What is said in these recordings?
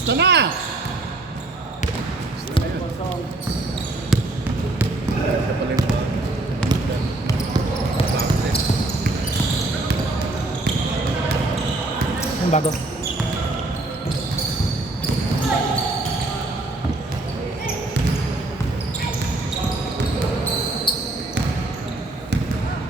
Gusto na! Yung bago.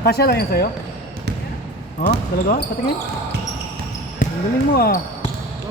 Kasya lang yun sa'yo? Oh, talaga? Patingin? Ang galing mo ah.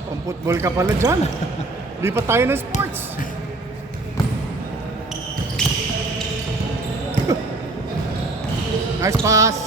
Pang football ka pala dyan. Lipat tayo ng sports. Nice pass.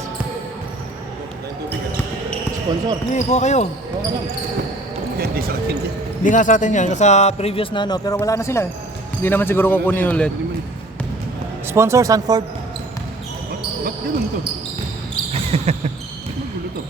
Sponsor. Hindi, kuha kayo. Okay lang. Hindi sa akin yan. Hindi nga sa atin yan, sa previous na ano, pero wala na sila eh. Hindi naman siguro kukunin ulit. Sponsor, Sanford. Ba't ganun to? Magulo to.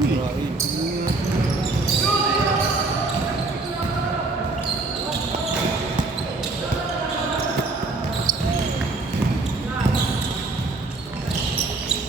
Hindi.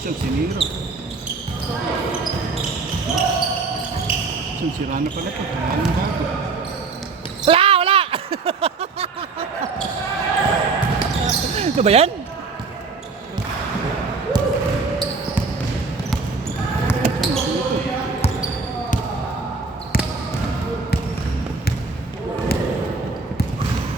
Siyang sinira. Siyang sira na pala to. Anong bago? Wala! Wala! Ito ba yan?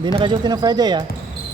Hindi naka-duty ng Friday ah.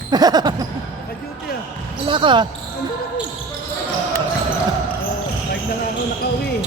Naka-duty ah. Wala ka. Live na nga ako nakauwi.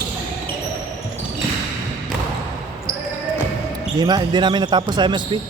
Hindi namin natapos sa MSP.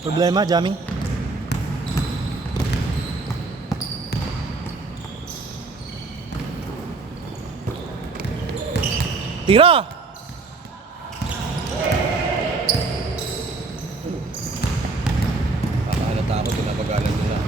Problema, jamming. Tira! Nakahalata ako, pinapagalan nila.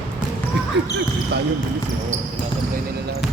Tayo bilis eh. Pinakablay nila lahat.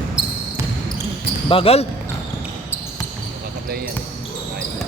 Bagal? Nakakablay yan eh. Kahit na.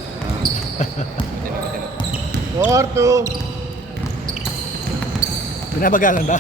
Buti na. 4-2. Binabagalan ba?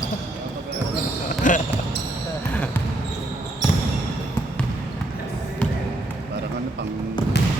Parang ano pang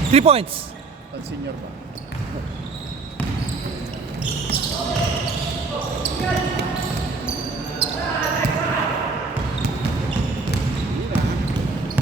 3 points. senior ba?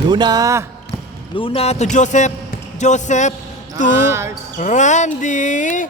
Luna! Luna to Joseph! Joseph to Nice. Randy!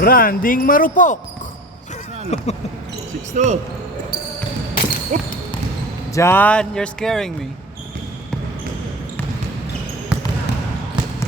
Randing marupok! 6-2. John, you're scaring me.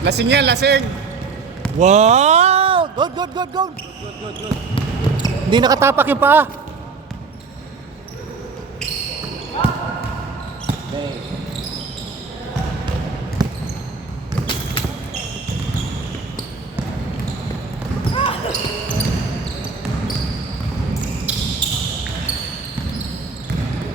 Lasing yan, lasing. Wow! Good, good, good, good! Hindi nakatapak yung paa.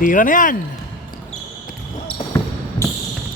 Tira na yan!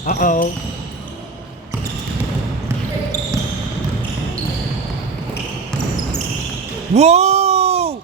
Uh-oh. Wow!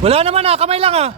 Wala naman ah, kamay lang ah.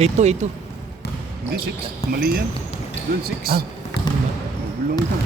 Ito. Hindi, 6. Mali yan. Doon, 6. Ah. Magulong ka.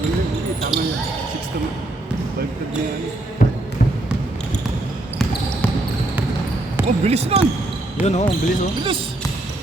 Hindi, tama yan. 6 to 5 na yan. Oh, bilis nun. Yun oh, ang bilis oh. Bilis.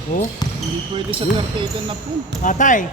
Oh. Hindi pwede sa 38 na po. Atay.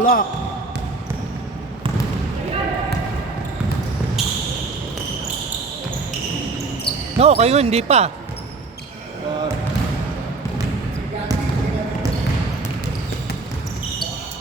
Block. No, kayo hindi pa.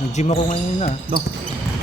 Nag-gym ako ngayon na. No,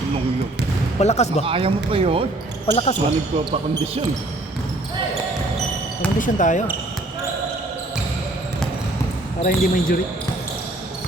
tulong yun. Palakas ba? Kaya mo pa yun. Palakas ba? Malig ko pa kondisyon. Kondisyon tayo. Para hindi ma-injury.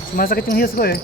Sumasakit yung heels ko eh.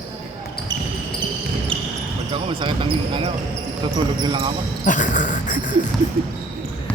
Pagka ko masakit ang ano, tutulog na lang ako.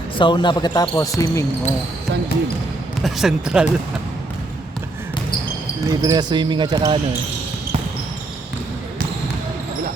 Sauna pagkatapos, swimming. Oh. San gym? Central. Libre na swimming at saka ano eh. Kabila.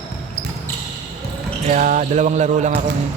Kaya dalawang laro lang ako ngayon.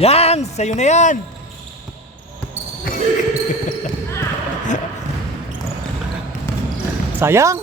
Yan! Sa'yo na yan! Sayang!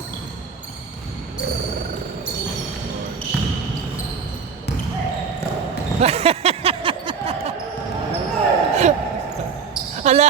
Ala!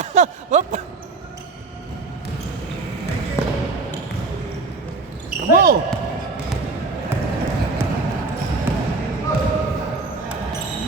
Hop! Mo!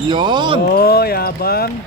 Yon! Oh, yabang!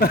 10.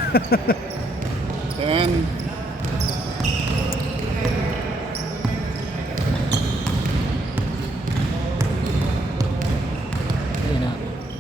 Ayun na.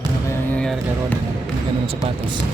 Ano kaya nangyayari kay Ron? May ganun ang sapatos.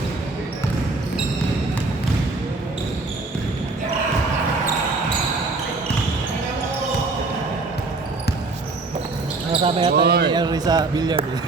Nakasama yata Oy. ni Elry sa billiard eh.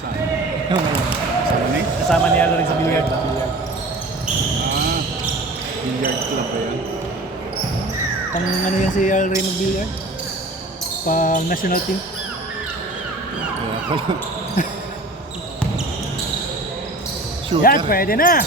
Saan? Yung Saan na eh? kasama ni Elry sa billiard. Ah, billiard club ba yan? Pang ano yan si Elry mag-billiard? Pang national team? Kaya pala. Shooter. Yan, pwede na!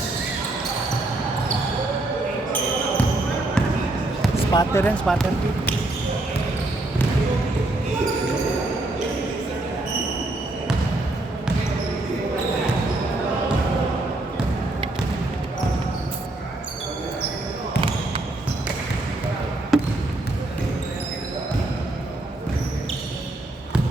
Spatter yan, spatter.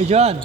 Hey John.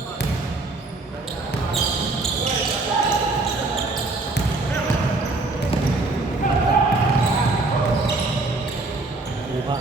Buka.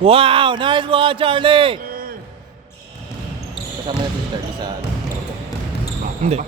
Wow, nice one, Charlie. Kasama natin si Charlie sa ano. Hindi.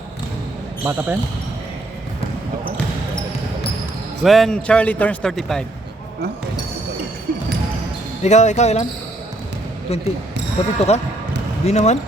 Bata pa yan? When Charlie turns 35. Huh? Ikaw ilan? 20. 42 ka? Di naman.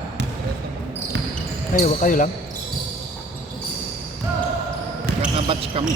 Kayo lang? Kakabatch kami.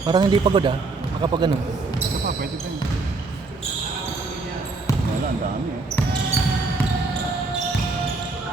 Parang hindi pagod ah. Makapag ano. Ito pa, pwede pa yun. Wala, ang dami eh.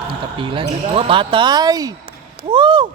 Ang tapilan. Oh, patay! Woo!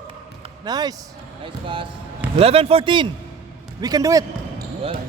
Nice! Nice pass. 11-14. We can do it. Well,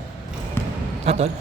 Atol? 11.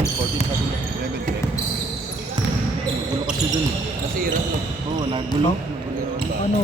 14 sabi niya. 11. Nagulo kasi dun eh. Nasira no. Oo, nagulo.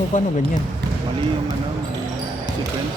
Paano ganyan? Mali yung mali yung sequence.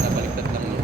Nabaliktad lang niya.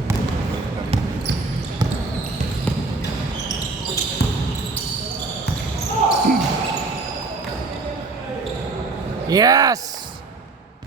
Yes!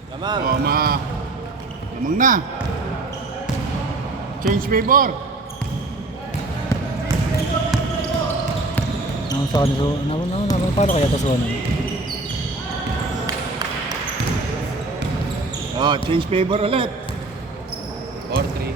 Lamang. Oh, lamang na. Change favor. Paano kaya ito suwan? Oh, change favor ulit. Or 3.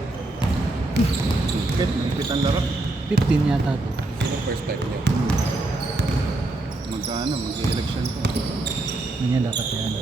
Nagpit ang laro. 15 yata ito. Sino first time niyo? Magkano, mag-election to. Ganyan dapat yan.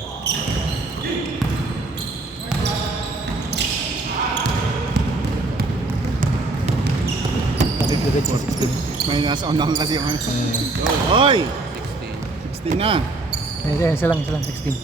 Kapit-kapit sa 16. May nasa unahan kasi yung ano. Hoy! 16. 16 na. Isa lang 16.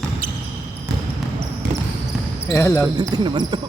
Kaya lang, 17 naman to.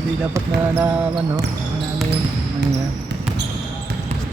hindi dapat na ano yung ano niya.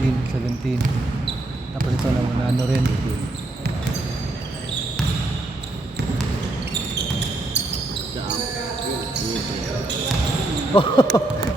16, 17. Tapos ito na ano rin.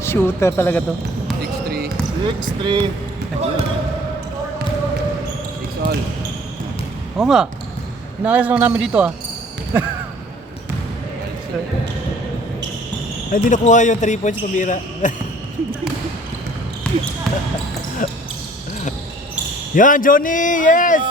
Shooter talaga to. 6-3. 6-3. 6 all. Oo nga. Inaayos lang namin dito ah. Hindi nakuha yung 3 points, pambira. Yan, Johnny! Yes!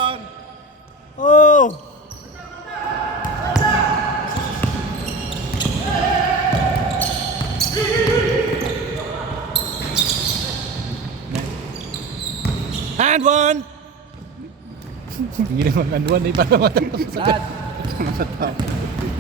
Oh! And one! Hindi naman and one eh, para matapos sa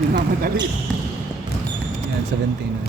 Minamadali. yan, 17 na.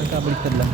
Nagkabaliktad lang.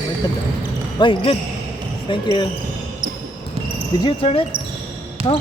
Baliktad lang. Oy, good! Thank you. Did you turn it? Huh?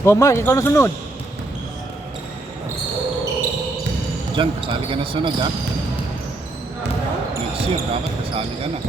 Oh, Mark, ikaw na sunod. Diyan, kasali ka na sunod ha. Next year, dapat kasali ka na.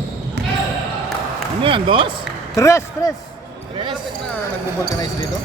Ano yan, dos? Tres! Tres? Nagbo-vulcanize dito?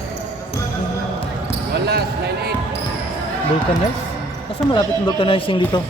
Wala, 9-8. Vulcanize? Kasi malapit yung vulcanizing dito.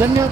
Diyan yun.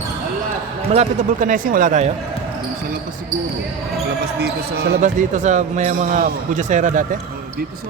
Malapit na vulcanizing, wala tayo? Dun sa labas siguro. Labas dito sa... Sa labas dito sa may mga Pujasera dati? Oh, dito sa...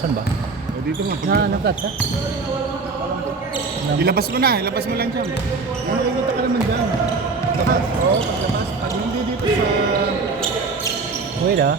Saan ba? Oh, dito nga. Nakat ha? Ilabas mo na, ilabas mo lang dyan. Yung nakikita ka naman dyan. Labas, oo, paglabas. Pag hindi dito sa... Wait ah.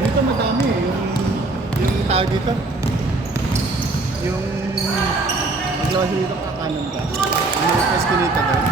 Dito madami yung tao dito. Yung... Paglabas dito, kakanan ka. Yung eskinita doon.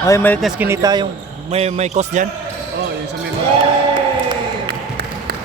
Ay, malit na skinita yung may cost dyan. Oo, yung sa may mga...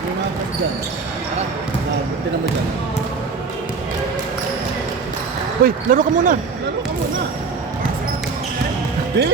Yung mga kas dyan. Tinan mo dyan. Uy, laro ka muna. Laro ka muna. Di?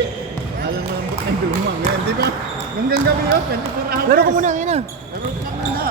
Alam mo ang buk ng lumang. Yan, di ba? Hanggang gabi open. Laro ka muna, ngayon na. Laro ka muna.